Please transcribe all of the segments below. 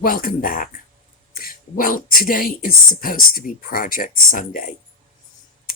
Welcome back. Well, today is supposed to be Project Sunday,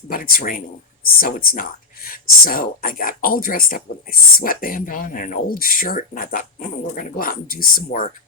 but it's raining, so it's not. So I got all dressed up with my sweatband on and an old shirt, and I thought, we're going to go out and do some work.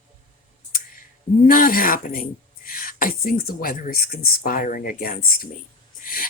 Not happening. I think the weather is conspiring against me.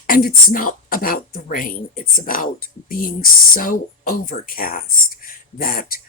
And it's not about the rain, it's about being so overcast that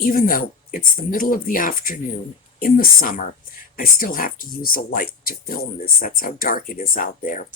even though it's the middle of the afternoon in the summer, I still have to use a light to film this. That's how dark it is out there.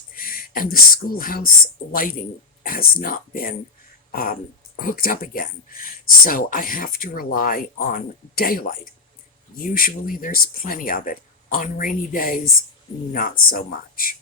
And the schoolhouse lighting has not been hooked up again. So I have to rely on daylight. Usually there's plenty of it. On rainy days, not so much.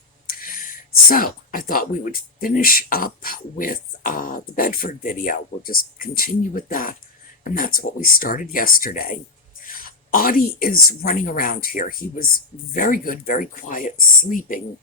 So I thought we would finish up with the Bedford video. We'll just continue with that. And that's what we started yesterday. Audie is running around here. He was very good, very quiet, sleeping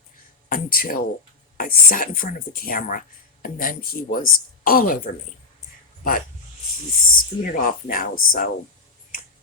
until I sat in front of the camera, and then he was all over me. But he's scooted off now, so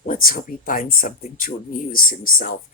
let's hope he finds something to amuse himself,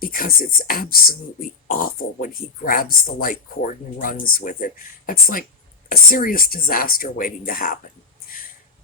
because it's absolutely awful when he grabs the light cord and runs with it. That's like a serious disaster waiting to happen.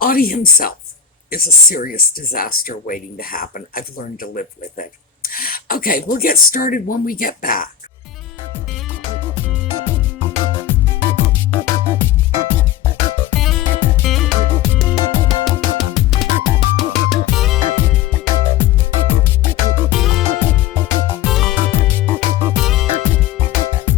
Audie himself is a serious disaster waiting to happen. I've learned to live with it. Okay, we'll get started when we get back.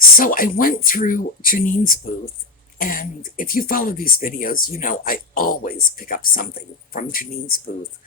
So I went through Janine's booth, and if you follow these videos, you know I always pick up something from Janine's booth.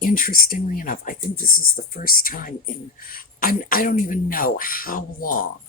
Interestingly enough, I think this is the first time in, I don't even know how long,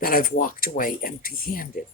that I've walked away empty-handed.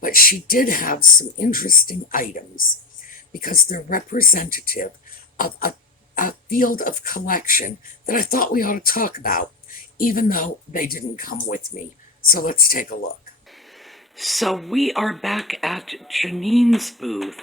But she did have some interesting items because they're representative of a field of collection that I thought we ought to talk about, even though they didn't come with me. So let's take a look. So we are back at Janine's booth,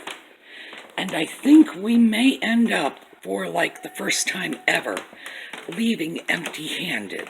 and I think we may end up, for like the first time ever, leaving empty-handed.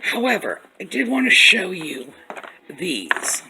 However, I did want to show you these.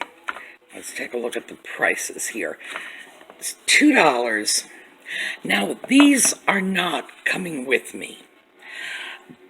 Let's take a look at the prices here. It's $2. Now, these are not coming with me,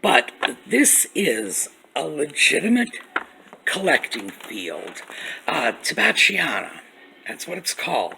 but this is a legitimate collecting field. Tobacciana, that's what it's called.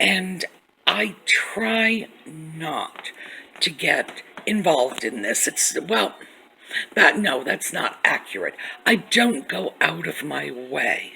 And I try not to get involved in this. No, that's not accurate. I don't go out of my way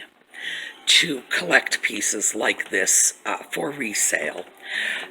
to collect pieces like this for resale.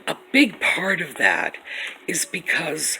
A big part of that is because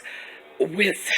with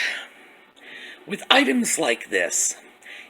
items like this,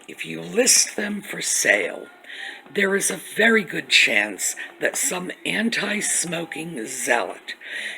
if you list them for sale, there is a very good chance that some anti-smoking zealot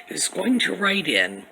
is going to write in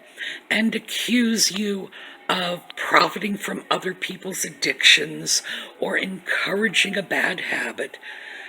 and accuse you of profiting from other people's addictions or encouraging a bad habit.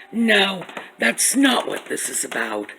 No, that's not what this is about.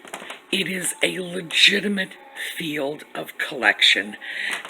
It is a legitimate field of collection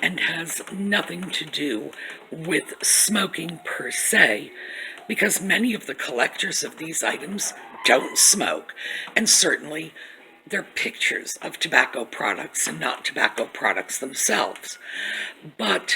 and has nothing to do with smoking per se, because many of the collectors of these items don't smoke, and certainly they're pictures of tobacco products and not tobacco products themselves. But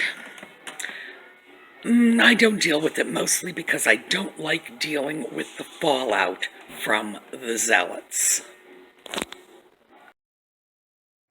I don't deal with it mostly because I don't like dealing with the fallout from the zealots.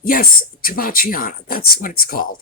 Yes, Tobacciana, that's what it's called.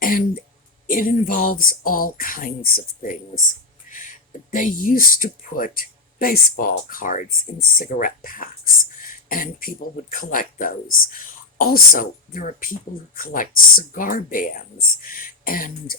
And it involves all kinds of things. They used to put baseball cards in cigarette packs, and people would collect those. Also, there are people who collect cigar bands and,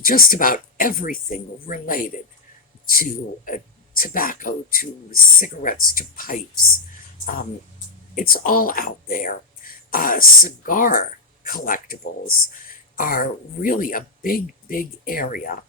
just about everything related to tobacco, to cigarettes, to pipes. It's all out there. Cigar collectibles are really a big, big area.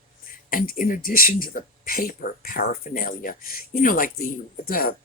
And in addition to the paper paraphernalia, you know, like the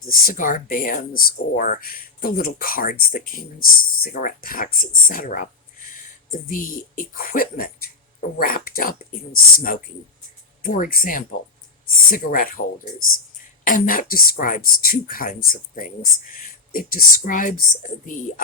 cigar bands or the little cards that came in cigarette packs, etc. The equipment wrapped up in smoking, for example, cigarette holders. And that describes two kinds of things. It describes the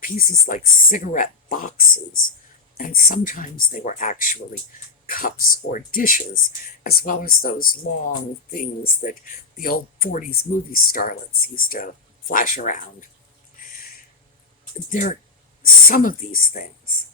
pieces like cigarette boxes, and sometimes they were actually cups or dishes, as well as those long things that the old 40s movie starlets used to flash around. There, some of these things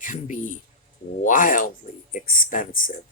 can be wildly expensive,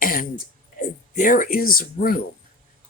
and there is room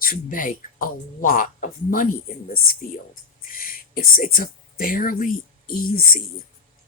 to make a lot of money in this field. It's a fairly easy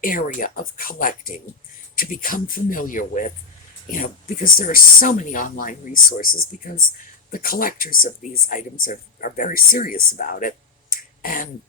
area of collecting to become familiar with, you know, because there are so many online resources, because the collectors of these items are very serious about it, and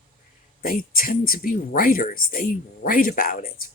they tend to be writers. They write about it.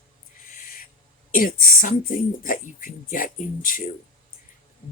It's something that you can get into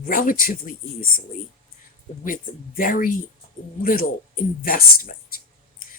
relatively easily with very little investment.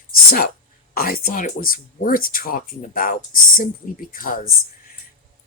So, I thought it was worth talking about simply because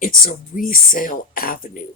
it's a resale avenue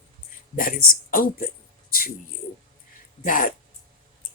that is open to you that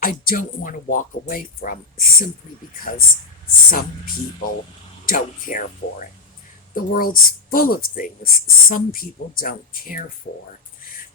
I don't want to walk away from simply because some people don't care for it. The world's full of things some people don't care for.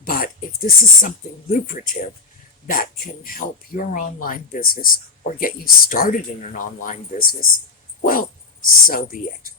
But if this is something lucrative that can help your online business or get you started in an online business, well, so be it.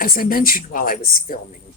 As I mentioned while I was filming,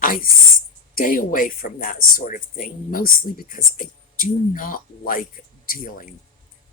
I stay away from that sort of thing mostly because I do not like dealing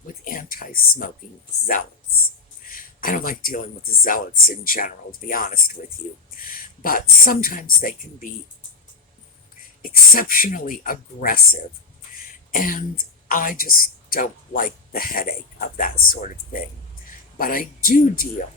with anti-smoking zealots. I don't like dealing with the zealots in general, to be honest with you, but sometimes they can be exceptionally aggressive, and I just don't like the headache of that sort of thing. But I do deal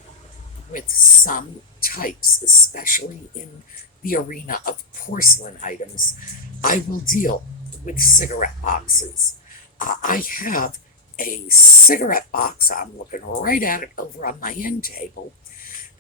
with some types, especially in the arena of porcelain items. I will deal with cigarette boxes. I have a cigarette box, I'm looking right at it over on my end table,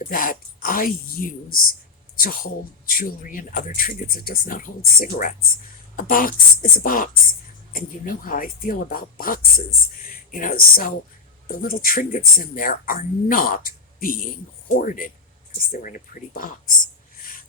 that I use to hold jewelry and other trinkets. It does not hold cigarettes. A box is a box, and you know how I feel about boxes. You know, so the little trinkets in there are not being hoarded because they're in a pretty box.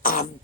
Um,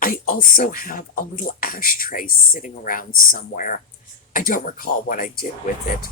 I also have a little ashtray sitting around somewhere. I don't recall what I did with it,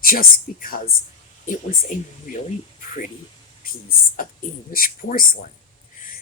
just because it was a really pretty piece of English porcelain.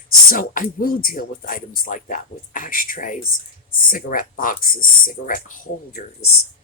So I will deal with items like that, with ashtrays, cigarette boxes, cigarette holders.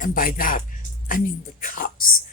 And by that, I mean the cups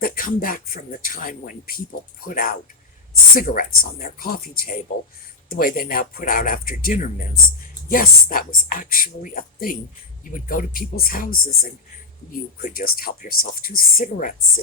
that come back from the time when people put out cigarettes on their coffee table, the way they now put out after dinner mints. Yes, that was actually a thing. You would go to people's houses and you could just help yourself to cigarettes.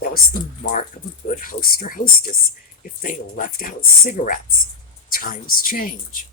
That was the mark of a good host or hostess if they left out cigarettes. Times change.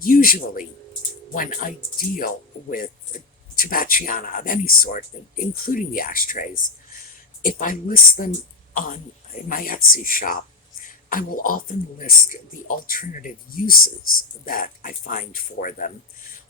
Usually, when I deal with Tobacciana of any sort, including the ashtrays, if I list them on in my Etsy shop, I will often list the alternative uses that I find for them.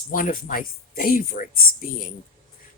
One of my favorites being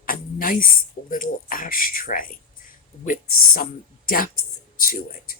a nice little ashtray with some depth to it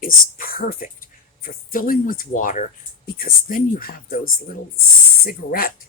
is perfect for filling with water, because then you have those little cigarette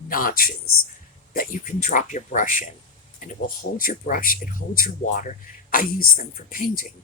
notches that you can drop your brush in, and it will hold your brush, it holds your water. I use them for painting.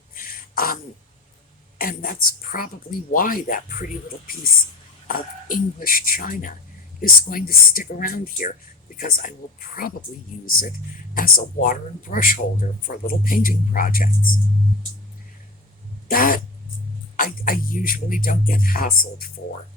Um, and that's probably why that pretty little piece of English china is going to stick around here, because I will probably use it as a water and brush holder for little painting projects. That I usually don't get hassled for,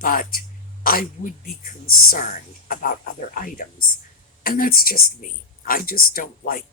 but I would be concerned about other items. And that's just me. I just don't like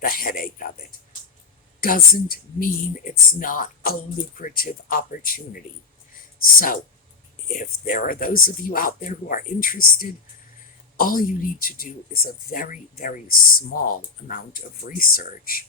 the headache of it. Doesn't mean it's not a lucrative opportunity. So, if there are those of you out there who are interested, All you need to do is a very, very small amount of research.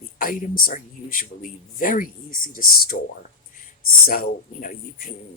The items are usually very easy to store, so you can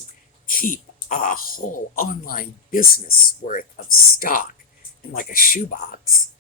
keep a whole online business worth of stock in like a shoebox.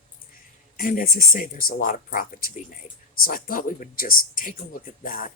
And as I say, there's a lot of profit to be made. So I thought we would just take a look at that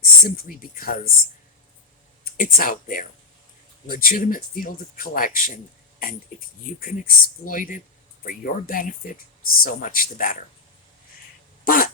simply because it's out there. Legitimate field of collection, and if you can exploit it for your benefit, so much the better. But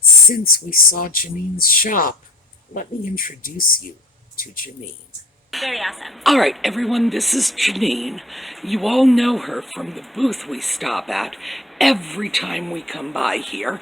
since we saw Janine's shop, let me introduce you to Janine. Very awesome. All right, everyone, this is Janine. You all know her from the booth we stop at every time we come by here.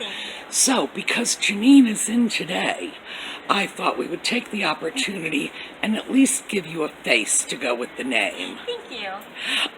So, because Janine is in today, I thought we would take the opportunity and at least give you a face to go with the name. Thank you.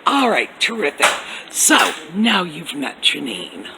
All right, terrific. So, now you've met Janine.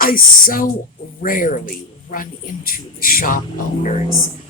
I so rarely run into the shop owners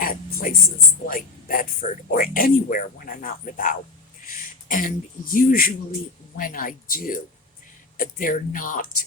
at places like Bedford or anywhere when I'm out and about. And usually when I do, they're not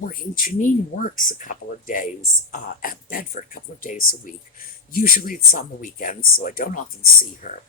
working. Janine works a couple of days at Bedford, a couple of days a week. Usually it's on the weekends, so I don't often see her.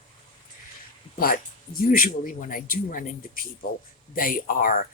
But usually when I do run into people, they are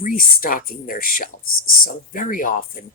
restocking their shelves. So very often,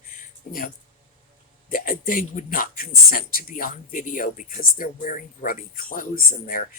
they would not consent to be on video because they're wearing grubby clothes and they're,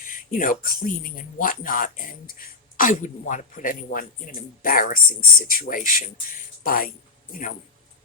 cleaning and whatnot. And I wouldn't want to put anyone in an embarrassing situation by,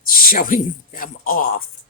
showing them off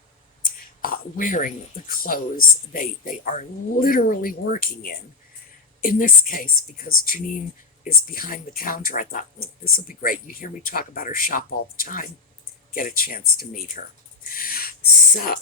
wearing the clothes they are literally working in. In this case, because Janine is behind the counter, I thought, this will be great. You hear me talk about her shop all the time. Get a chance to meet her. So,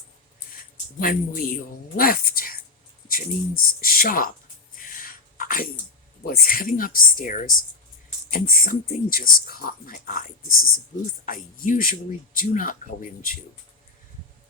when we left Janine's shop, I was heading upstairs and something just caught my eye. This is a booth I usually do not go into,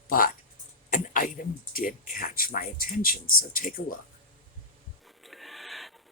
but an item did catch my attention, so take a look.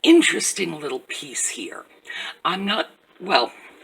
Interesting little piece here.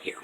Here.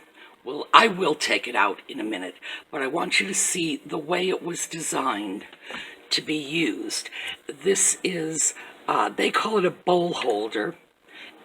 Well, I will take it out in a minute, but I want you to see the way it was designed to be used. This is, they call it a bowl holder,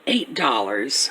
$8.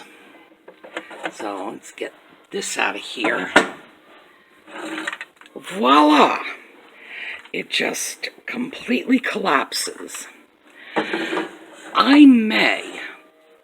So let's get this out of here. Voila! It just completely collapses. I may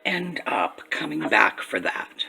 end up coming back for that.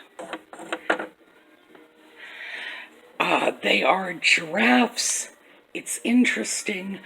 They are giraffes. It's interesting,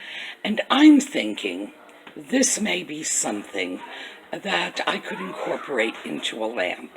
and I'm thinking this may be something that I could incorporate into a lamp.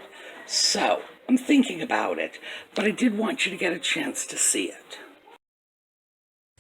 So, I'm thinking about it, but I did want you to get a chance to see it.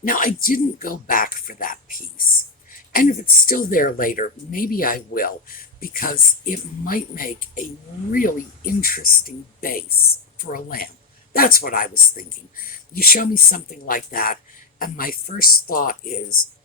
Now, I didn't go back for that piece, and if it's still there later, maybe I will, because it might make a really interesting base for a lamp. That's what I was thinking. You show me something like that, and my first thought is,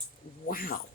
wow,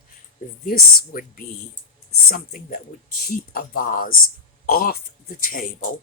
this would be something that would keep a vase off the table,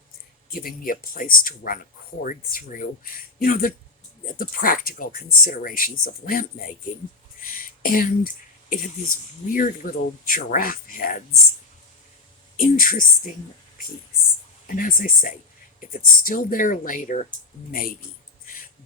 giving me a place to run a cord through, the practical considerations of lamp making. And it had these weird little giraffe heads. Interesting piece. And as I say, if it's still there later, maybe.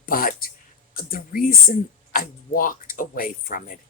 But the reason I walked away from it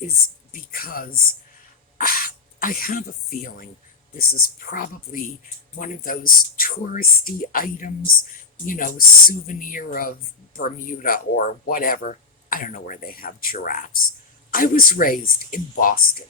is because I have a feeling this is probably one of those touristy items, souvenir of Bermuda or whatever. I don't know where they have giraffes. I was raised in Boston.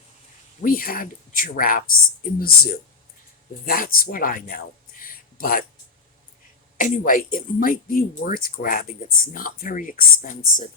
We had giraffes in the zoo. That's what I know. But anyway, it might be worth grabbing. It's not very expensive.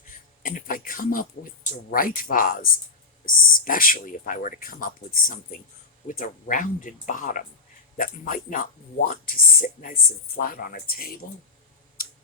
And if I come up with the right vase, especially if I were to come up with something with a rounded bottom that might not want to sit nice and flat on a table,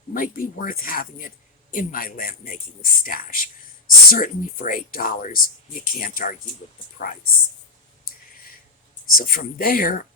might be worth having it in my lamp making stash. Certainly for $8, you can't argue with the price. So from there,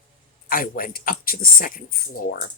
I went up to the second floor,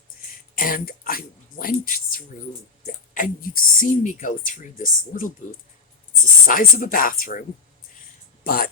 and I went through, and you've seen me go through this little booth. It's the size of a bathroom, but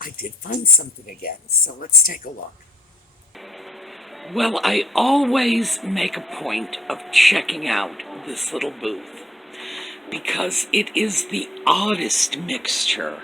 I did find something again, so let's take a look. Well, I always make a point of checking out this little booth because it is the oddest mixture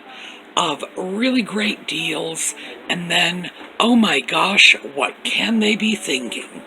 of really great deals and then, oh my gosh, what can they be thinking?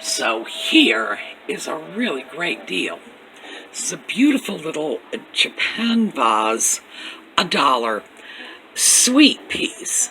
So here is a really great deal. This is a beautiful little Japan vase, $1, sweet piece.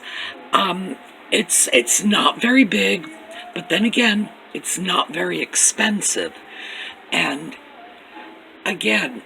It's not very big, but then again, it's not very expensive. And again,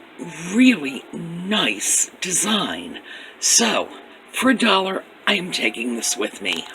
really nice design. So, for $1, I am taking this with me.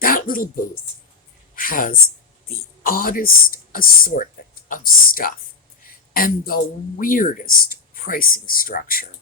That little booth has the oddest assortment of stuff and the weirdest pricing structure.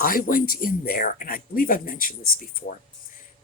I went in there, and I believe I've mentioned this before.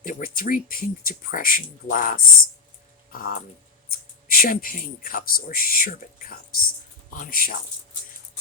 There were 3 pink depression glass champagne cups or sherbet cups on a shelf.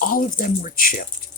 All of them were chipped.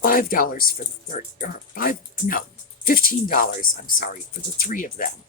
$5 for the third, or $15, I'm sorry, for the 3 of them.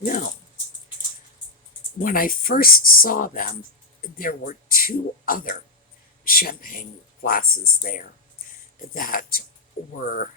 Now, when I first saw them, there were 2 other champagne glasses there that were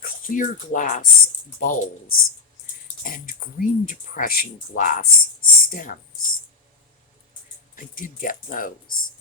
clear glass bowls and green depression glass stems. I did get those.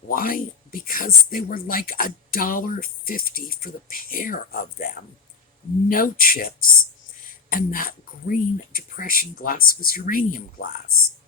Why? Because they were like $1.50 for the pair of them, no chips, and that green depression glass was uranium glass.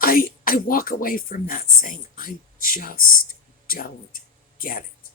I walk away from that saying, I just don't get it.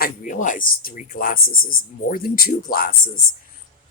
I realize 3 glasses is more than 2 glasses,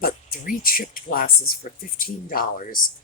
but 3 chipped glasses for $15,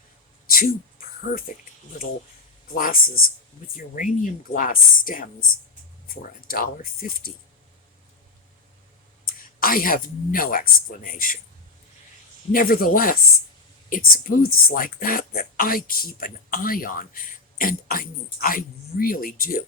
2 perfect little glasses with uranium glass stems for $1.50. I have no explanation. Nevertheless, it's booths like that that I keep an eye on, and I mean, I really do,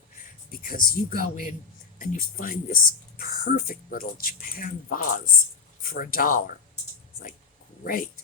because you go in and you find this perfect little Japan vase for $1. It's like, great.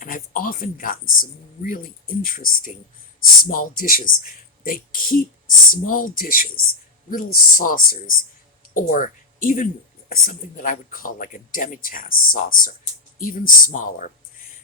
And I've often gotten some really interesting small dishes. They keep small dishes, little saucers, or even something that I would call like a demitasse saucer, even smaller,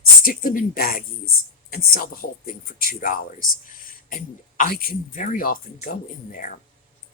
stick them in baggies, and sell the whole thing for $2. And I can very often go in there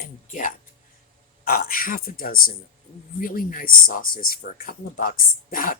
and get half a dozen really nice saucers for a couple of bucks. That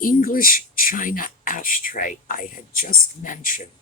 English china ashtray I had just mentioned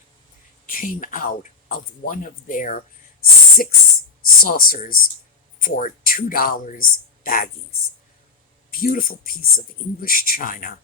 came out of one of their 6 saucers for $2 baggies. Beautiful piece of English china.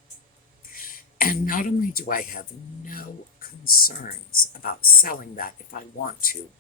And not only do I have no concerns about selling that if I want to,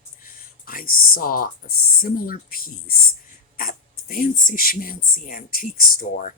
I saw a similar piece at Fancy Schmancy Antique Store.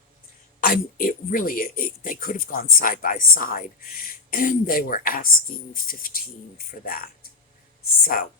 They could have gone side by side, and they were asking $15 for that. So,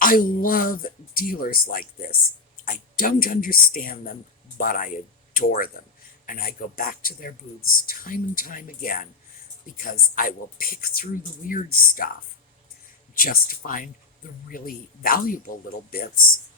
I love dealers like this. I don't understand them, but I adore them. And I go back to their booths time and time again because I will pick through the weird stuff just to find the really valuable little bits,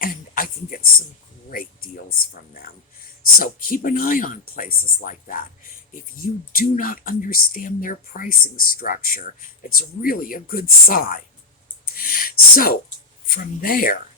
and I can get some great deals from them. So keep an eye on places like that. If you do not understand their pricing structure, it's really a good sign. So from there,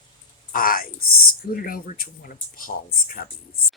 I scooted over to one of Paul's cubbies.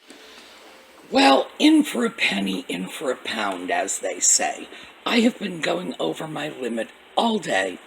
Well, in for a penny, in for a pound, as they say. I have been going over my limit all day,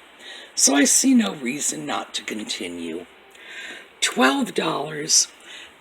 so I see no reason not to continue. $12.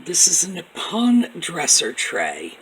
This is a Nippon dresser tray.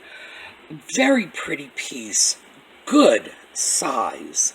Very pretty piece. Good size.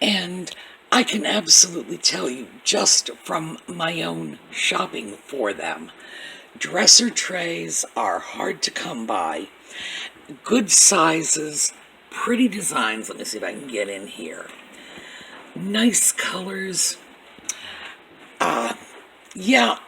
And I can absolutely tell you, just from my own shopping for them, Dresser trays are hard to come by. Good sizes, pretty designs. Let me see if I can get in here. Nice colors. Yeah,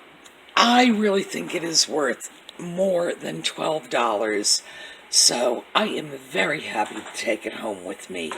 I really think it is worth more than $12. So I am very happy to take it home with me.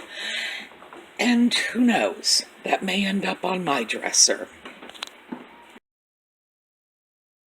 And who knows, that may end up on my dresser.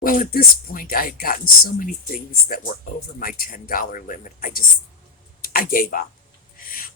Well, at this point, I had gotten so many things that were over my $10 limit, I gave up.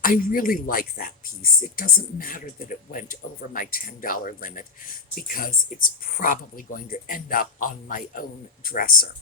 I really like that piece. It doesn't matter that it went over my $10 limit because it's probably going to end up on my own dresser.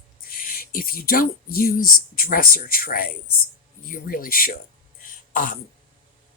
If you don't use dresser trays, you really should. Um,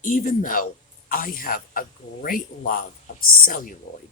Even though I have a great love of celluloid,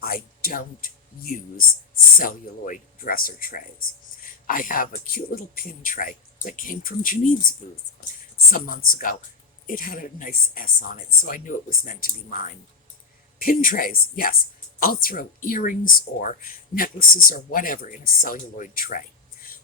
I don't use celluloid dresser trays. I have a cute little pin tray that came from Janine's booth some months ago. It had a nice S on it, so I knew it was meant to be mine. Pin trays, yes, I'll throw earrings or necklaces or whatever in a celluloid tray.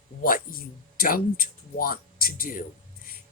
What you don't want to do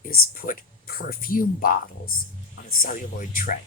is put perfume bottles on a celluloid tray.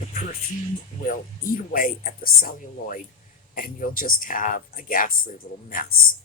The perfume will eat away at the celluloid and you'll just have a ghastly little mess.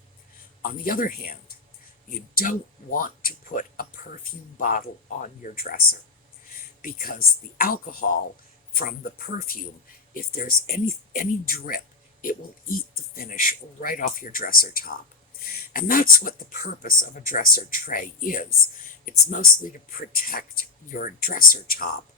On the other hand, you don't want to put a perfume bottle on your dresser because the alcohol from the perfume, if there's any drip, it will eat the finish right off your dresser top. And that's what the purpose of a dresser tray is. It's mostly to protect your dresser top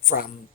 from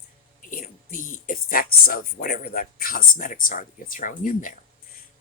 the effects of whatever the cosmetics are that you're throwing in there.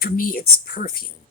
For me, it's perfume.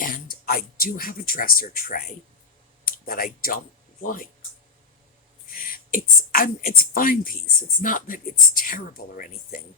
And I do have a dresser tray that I don't like. It's a fine piece. It's not that it's terrible or anything,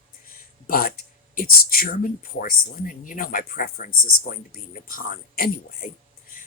but it's German porcelain, and you know my preference is going to be Nippon anyway.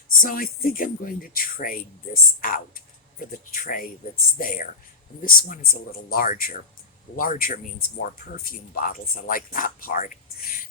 So I think I'm going to trade this out for the tray that's there. And this one is a little larger. Larger means more perfume bottles. I like that part.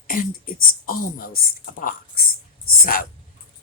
And it's almost a box. So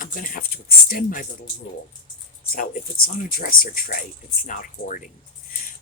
I'm going to have to extend my little rule. So if it's on a dresser tray, it's not hoarding.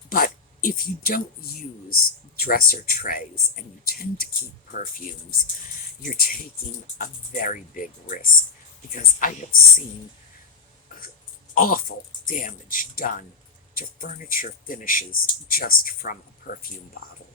But if you don't use dresser trays and you tend to keep perfumes, you're taking a very big risk because I have seen awful damage done to furniture finishes just from a perfume bottle.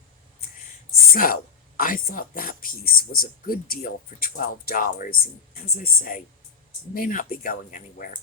So I thought that piece was a good deal for $12, and as I say, it may not be going anywhere.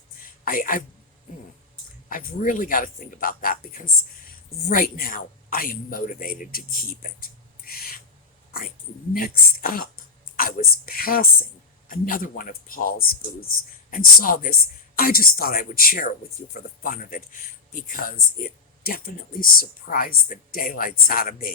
I've really got to think about that because right now I am motivated to keep it. All right, next up, I was passing another one of Paul's booths and saw this. I just thought I would share it with you for the fun of it because it definitely surprised the daylights out of me.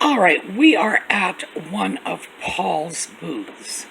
All right, we are at one of Paul's booths,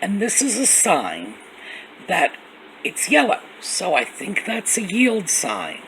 and this is a sign that it's yellow, so I think that's a yield sign.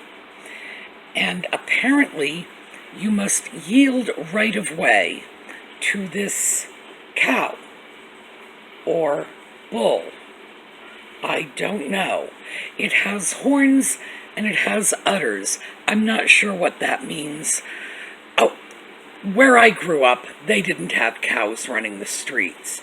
And apparently, you must yield right of way to this cow or bull. I don't know. It has horns and it has udders. I'm not sure what that means. Oh, where I grew up, they didn't have cows running the streets.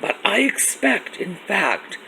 But I expect, in fact,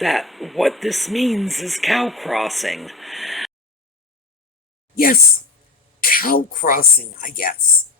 that what this means is cow crossing. Yes, cow crossing, I guess.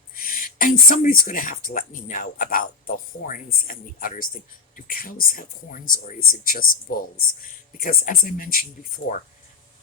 And somebody's going to have to let me know about the horns and the udders thing. Do cows have horns or is it just bulls? Because as I mentioned before,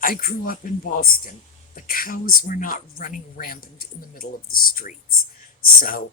I grew up in Boston. The cows were not running rampant in the middle of the streets. So,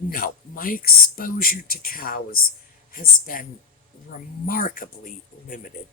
no, my exposure to cows has been remarkably limited.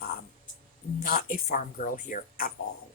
Not a farm girl here at all.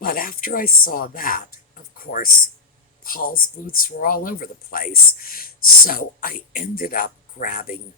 But after I saw that, of course, Paul's booths were all over the place. So I ended up grabbing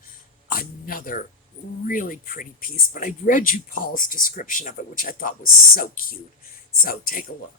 another really pretty piece. But I read you Paul's description of it, which I thought was so cute. So take a look.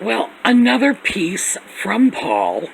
Well, another piece from Paul.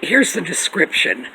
Here's the description.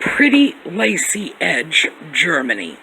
Pretty lacy edge, Germany.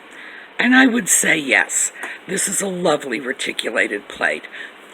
And I would say yes, this is a lovely reticulated plate.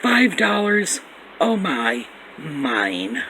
$5, oh my, mine.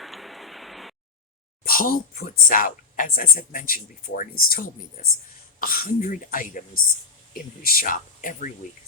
Paul puts out, as I've mentioned before, and he's told me this, 100 items in his shop every week.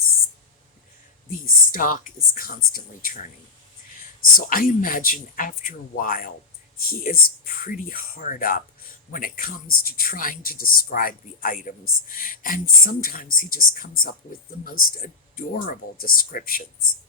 The stock is constantly turning. So I imagine after a while, he is pretty hard up when it comes to trying to describe the items, and sometimes he just comes up with the most adorable descriptions.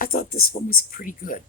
I thought this one was pretty good.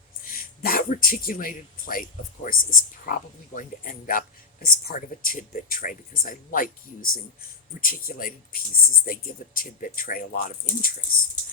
That reticulated plate, of course, is probably going to end up as part of a tidbit tray because I like using reticulated pieces. They give a tidbit tray a lot of interest.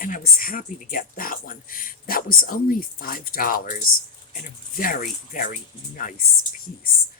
And I was happy to get that one. That was only $5 and a very, very nice piece.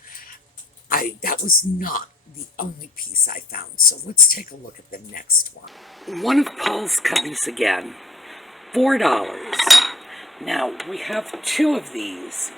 That was not the only piece I found, so let's take a look at the next one. One of Paul's cubbies again, $4. Now, we have two of these.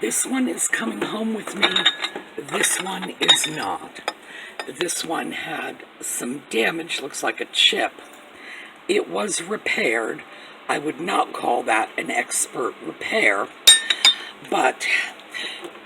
This one is coming home with me. This one is not. This one had some damage, looks like a chip. It was repaired. I would not call that an expert repair, but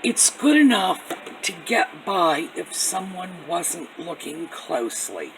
it's good enough to get by if someone wasn't looking closely.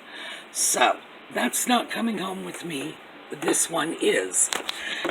So, that's not coming home with me. This one is.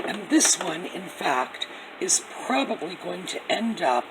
And this one, in fact, is probably going to end up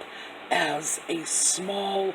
as a small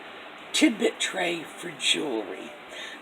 tidbit tray for jewelry.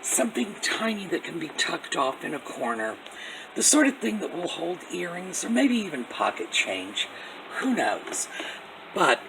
Something tiny that can be tucked off in a corner. The sort of thing that will hold earrings or maybe even pocket change. Who knows? But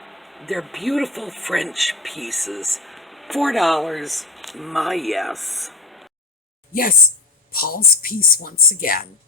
they're beautiful French pieces. $4, my yes. Yes, Paul's piece once again.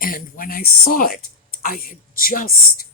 And when I saw it, I had just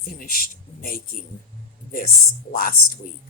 finished making this last week.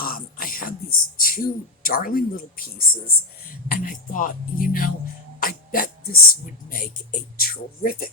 I had these two darling little pieces, and I thought, I bet this would make a terrific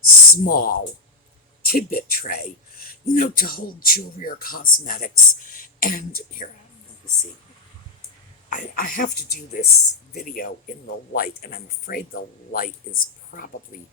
small tidbit tray, to hold jewelry or cosmetics. And here, let me see. I have to do this video in the light, and I'm afraid the light is probably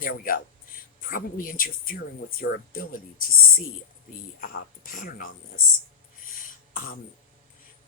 there we go. Probably interfering with your ability to see the pattern on this.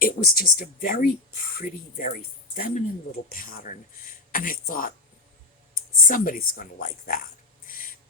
It was just a very pretty, very feminine little pattern, and I thought, somebody's going to like that.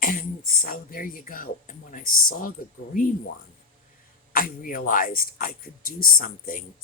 And so there you go. And when I saw the green one, I realized I could do something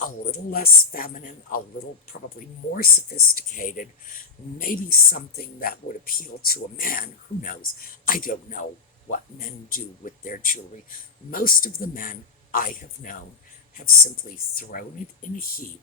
a little less feminine, a little probably more sophisticated, maybe something that would appeal to a man. Who knows? I don't know what men do with their jewelry. Most of the men I have known have simply thrown it in a heap,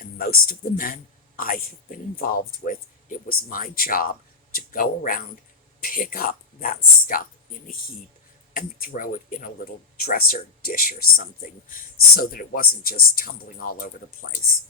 and most of the men I have been involved with, it was my job to go around, pick up that stuff in a heap, and throw it in a little dresser dish or something so that it wasn't just tumbling all over the place.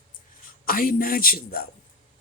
I imagine, though,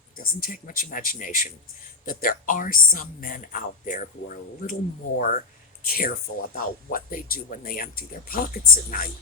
it doesn't take much imagination, that there are some men out there who are a little more careful about what they do when they empty their pockets at night.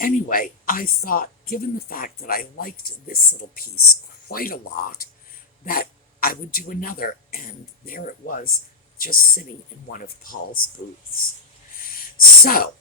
Anyway, I thought, given the fact that I liked this little piece quite a lot, that I would do another, and there it was, just sitting in one of Paul's booths. So,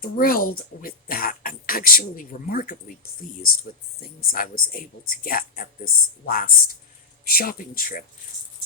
thrilled with that. I'm actually remarkably pleased with the things I was able to get at this last shopping trip,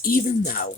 even though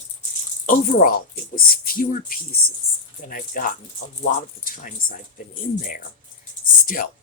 overall it was fewer pieces than I've gotten a lot of the times I've been in there. Still,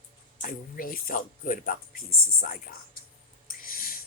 I really felt good about the pieces I got.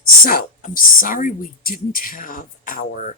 So, I'm sorry we didn't have our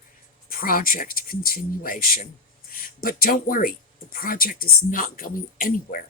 project continuation, but don't worry, the project is not going anywhere.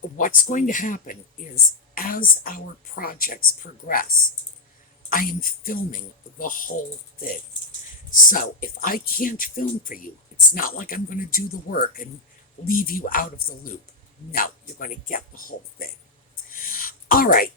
What's going to happen is, as our projects progress, I am filming the whole thing. So if I can't film for you, it's not like I'm going to do the work and leave you out of the loop. No, you're going to get the whole thing. All right,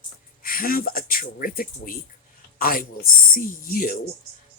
have a terrific week. I will see you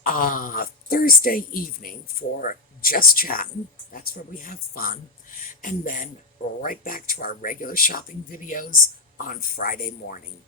Thursday evening for just chatting. That's where we have fun. And then right back to our regular shopping videos on Friday morning.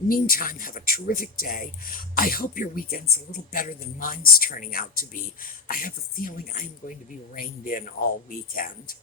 Meantime, have a terrific day. I hope your weekend's a little better than mine's turning out to be. I have a feeling I'm going to be reined in all weekend.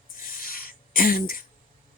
And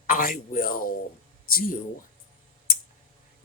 I will do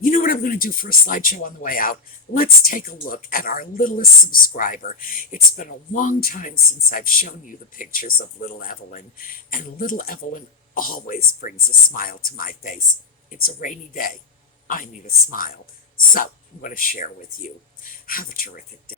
You know what I'm going to do for a slideshow on the way out? Let's take a look at our littlest subscriber. It's been a long time since I've shown you the pictures of little Evelyn, and little Evelyn always brings a smile to my face. It's a rainy day. I need a smile. So I'm going to share with you. Have a terrific day.